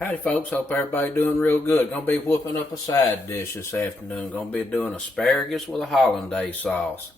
Howdy folks, hope everybody doing real good. Gonna be whooping up a side dish this afternoon. Gonna be doing asparagus with a Hollandaise sauce.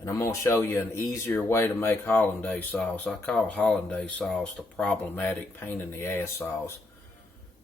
And I'm gonna show you an easier way to make Hollandaise sauce. I call Hollandaise sauce the problematic pain in the ass sauce.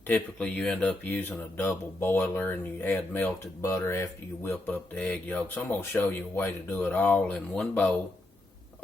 Typically you end up using a double boiler and you add melted butter after you whip up the egg yolks. I'm gonna show you a way to do it all in one bowl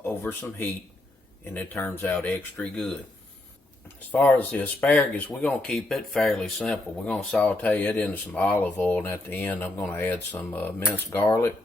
over some heat, and it turns out extra good. As far as the asparagus, we're going to keep it fairly simple. We're going to saute it into some olive oil, and at the end I'm going to add some minced garlic,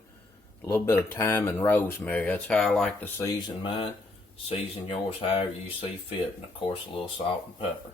a little bit of thyme and rosemary. That's how I like to season mine. Season yours however you see fit, and of course a little salt and pepper.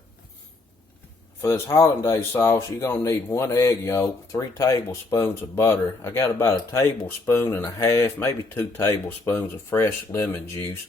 For this Hollandaise sauce, you're going to need 1 egg yolk, 3 tablespoons of butter. I got about 1.5 tablespoons, maybe 2 tablespoons of fresh lemon juice,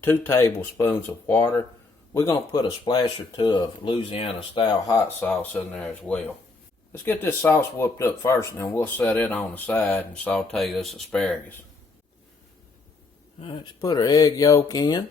2 tablespoons of water. We're going to put a splash or 2 of Louisiana style hot sauce in there as well. Let's get this sauce whooped up first, and then we'll set it on the side and saute this asparagus. Alright, let's put our egg yolk in.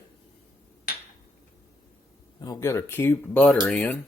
We'll get our cubed butter in.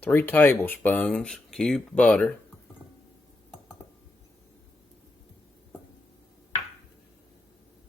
3 tablespoons cubed butter.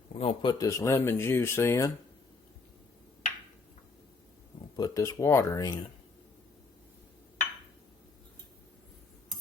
We're going to put this lemon juice in. We'll put this water in.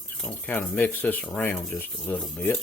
Just going to kind of mix this around just a little bit.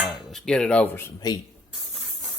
Alright, let's get it over some heat.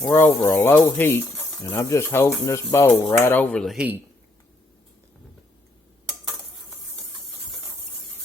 We're over a low heat, and I'm just holding this bowl right over the heat.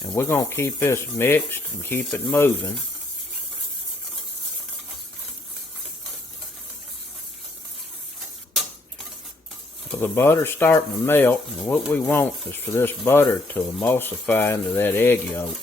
And we're going to keep this mixed and keep it moving. So the butter's starting to melt, and what we want is for this butter to emulsify into that egg yolk.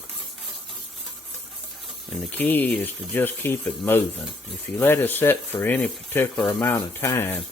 And the key is to just keep it moving. If you let it set for any particular amount of time,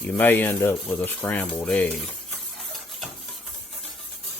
you may end up with a scrambled egg.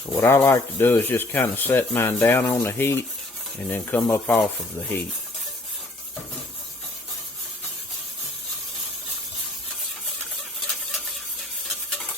So what I like to do is just kind of set mine down on the heat and then come up off of the heat.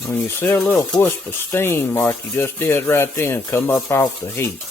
When you see a little wisp of steam like you just did right then, come up off the heat.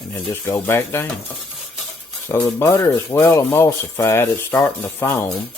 And then just go back down. So the butter is well emulsified, it's starting to foam.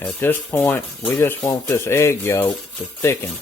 At this point, we just want this egg yolk to thicken.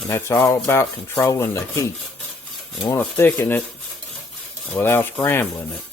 And that's all about controlling the heat. You want to thicken it without scrambling it.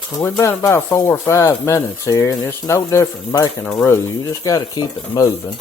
So we've been about 4 or 5 minutes here, and it's no different than making a roux. You just got to keep it moving,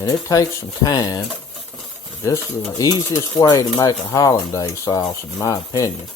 and it takes some time. This is the easiest way to make a Hollandaise sauce, in my opinion.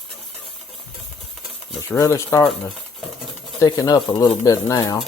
It's really starting to thicken up a little bit now.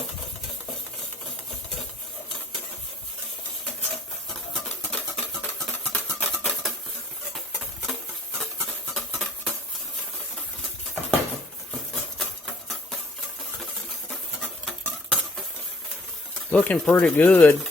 Looking pretty good.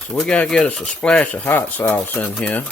So we gotta get us a splash of hot sauce in here.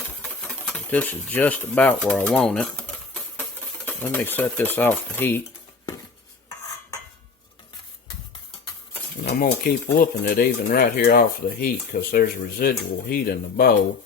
This is just about where I want it. Let me set this off the heat. And I'm gonna keep whooping it even right here off the heat because there's residual heat in the bowl.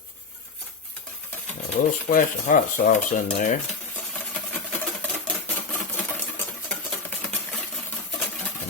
A little splash of hot sauce in there.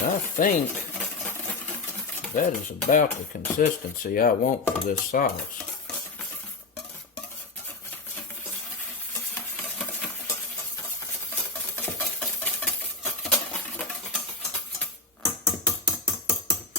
And I think that is about the consistency I want for this sauce.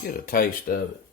Get a taste of it.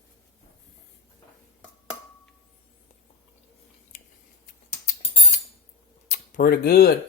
Pretty good.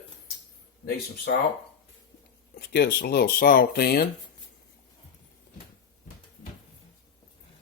Need some salt. Let's get us a little salt in.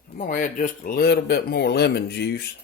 I'm going to add just a little bit more lemon juice.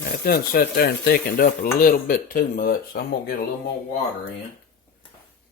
That done sat there and thickened up a little bit too much, so I'm going to get a little more water in.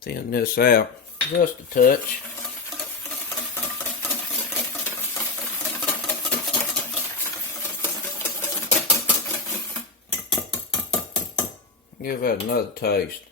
Thin this out just a touch. Give that another taste.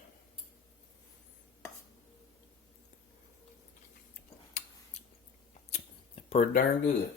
Pretty darn good.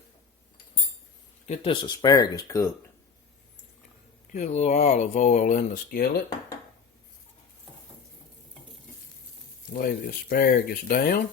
Get this asparagus cooked. Get a little olive oil in the skillet. Lay the asparagus down.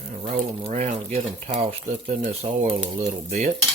And roll them around and get them tossed up in this oil a little bit.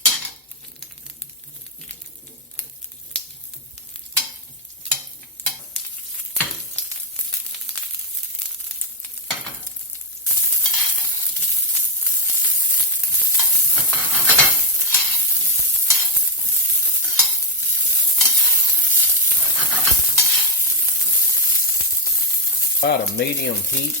About a medium heat.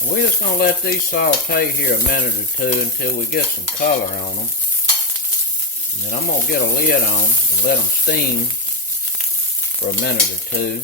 And we're just going to let these saute here a minute or two until we get some color on them. And then I'm going to get a lid on and let them steam for a minute or two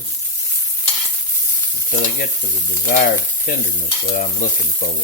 until they get to the desired tenderness that I'm looking for.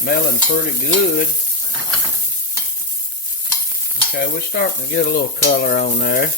Smelling pretty good. Okay, we're starting to get a little color on there.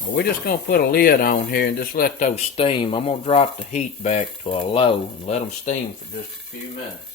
Well, we're just going to put a lid on here and just let those steam. I'm going to drop the heat back to a low and let them steam for just a few minutes.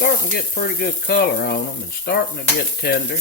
Starting to get pretty good color on them and starting to get tender.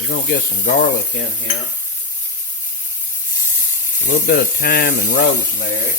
We're going to get some garlic in here. A little bit of thyme and rosemary.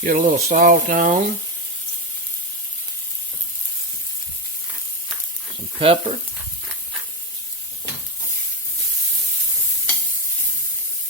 Get a little salt on. Some pepper.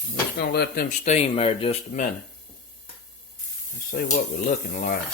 I'm just going to let them steam there just a minute. Let's see what we're looking like.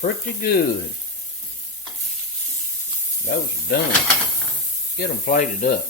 Pretty good. Those are done. Get them plated up.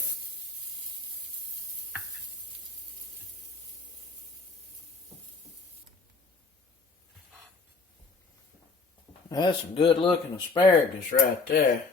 That's some good looking asparagus right there,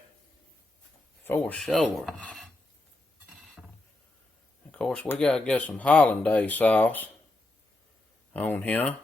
for sure. Of course, we gotta get some Hollandaise sauce on here.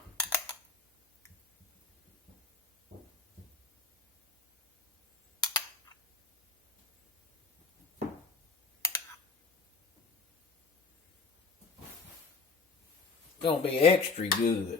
Gonna be extra good.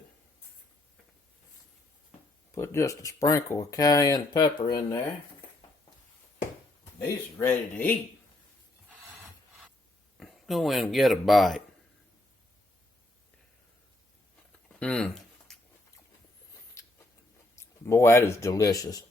Put just a sprinkle of cayenne pepper in there. These are ready to eat. Go in and get a bite. Boy, that is delicious.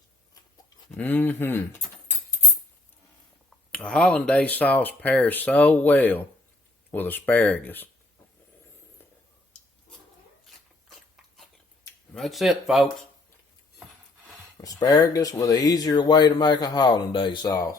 A Hollandaise sauce pairs so well with asparagus. That's it, folks. Asparagus with an easier way to make a Hollandaise sauce.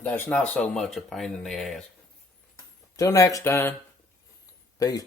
That's not so much a pain in the ass. Till next time. Peace.